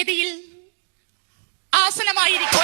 വേദിയിൽ ആസനമായിരിക്കും.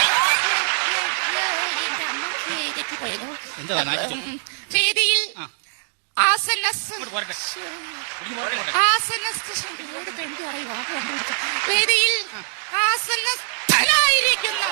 വേദിയിൽ വേദിയിൽ ആസനസ്ഥനായിരിക്കുന്ന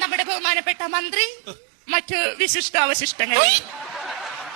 നമ്മുടെ ബഹുമാനപ്പെട്ട മന്ത്രി, മറ്റ് വിശിഷ്ടാവശിഷ്ടങ്ങൾ.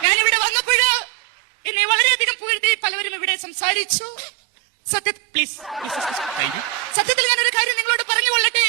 ഞാനിവിടെ വന്നപ്പോൾ എന്നെ വളരെയധികം പുകഴ്ത്തി പലവരും ഇവിടെ സംസാരിച്ചു. സത്യത്തിൽ ഞാനൊരു കാര്യം നിങ്ങളോട് പറഞ്ഞു കൊള്ളട്ടെ.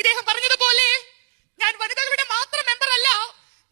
ഇദ്ദേഹം പറഞ്ഞതുപോലെ ഞാൻ വനിതകളുടെ മാത്രം മെമ്പർ അല്ല,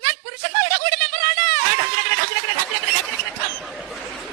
ഞാൻ പുരുഷന്മാരുടെ കൂടി മെമ്പറാണ്.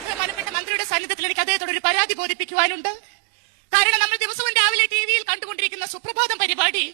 ബഹുമാനപ്പെട്ട മന്ത്രിയുടെ സാന്നിധ്യത്തിൽ എനിക്ക് അദ്ദേഹത്തോട് ഒരു പരാതി ബോധിപ്പിക്കുവാനുണ്ട്. കാരണം നമ്മൾ ദിവസവും രാവിലെ ടിവിയിൽ കണ്ടുകൊണ്ടിരിക്കുന്ന സുപ്രഭാതം പരിപാടി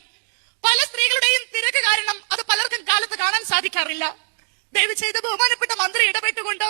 പല സ്ത്രീകളുടെയും തിരക്ക് കാരണം അത് പലർക്കും കാലത്ത് കാണാൻ സാധിക്കാറില്ല. ദയവ് ചെയ്ത് ബഹുമാനപ്പെട്ട മന്ത്രി ഇടപെട്ടുകൊണ്ട്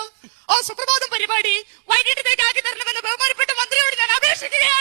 ആ സുപ്രഭാതം പരിപാടി വൈകിട്ടത്തേക്ക് ആക്കി തരണമെന്ന് ബഹുമാനപ്പെട്ട മന്ത്രിയോട് ഞാൻ അപേക്ഷിക്കുകയാണ്.